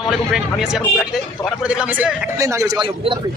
আসসালামু ফ্রেন্ড, আমি আছি এখন উপরাটিতে। তো হঠাৎ করে দেখলাম এসে একটা প্লেন দাঁড়িয়ে রয়েছে গাড়ি উপরে।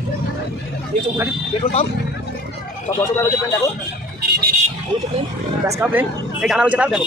এই হচ্ছে উপরাটি পেট্রোল পাম্প। সব দর্শকরা রয়েছে প্লেন, দেখো এই হচ্ছে প্লেন, ব্যাসকা প্লেন, এই জানা রয়েছে তার, দেখো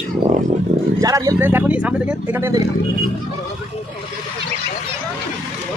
যারা রিয়েল প্লেন দেখো নি সামনে থেকে এখান থেকে দেখে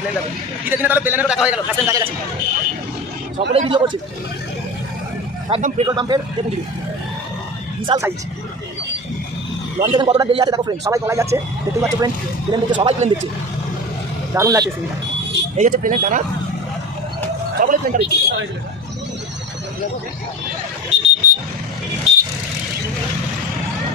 প্লেন দেখো ঈদের দিনে তাহলে প্লেনেরও দেখা হয়ে গেল, কাছে দেখা গেছে, সকলেই ভিডিও করছে। একদম পেট্রোল পাম্পের দেখুন দিদি বিশাল সাইজ। লঞ্চ দেখেন কতটা বেরিয়ে আছে দেখো ফ্রেন্ড, সবাই কলাই যাচ্ছে, দেখতেই পাচ্ছ ফ্রেন্ড, প্লেন দেখছে, সবাই প্লেন দেখছে, দারুণ লাগছে সিনটা। এই হচ্ছে প্লেনের ডানা, সকলে প্লেনটা দেখছে।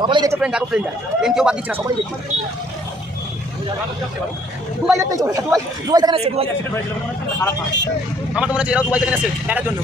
সকলেই দেখছে ফ্রেন্ড, দেখো প্লেনটা, প্লেন কেউ বাদ দিচ্ছে না, সকলেই দেখছে। দুবাই দেখতেই চলে, দুবাই থেকে এসছে, দুবাই আমার তো মনে হচ্ছে এরাও দুবাই থেকে এসছে দেখার জন্য।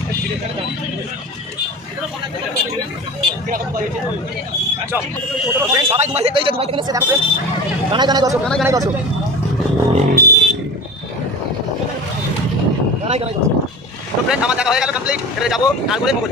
সবাই দুবাই থেকে দুবাই থেকে এসছে, দেখো ফ্রেন্ড, গানায় গানায় দর্শক, গানায় গানায় দর্শক, গানায় গানায় দর্শক। তো ফ্রেন্ড আমার দেখা হয়ে গেল কমপ্লিট, এবারে যাবো আর করে মোগল।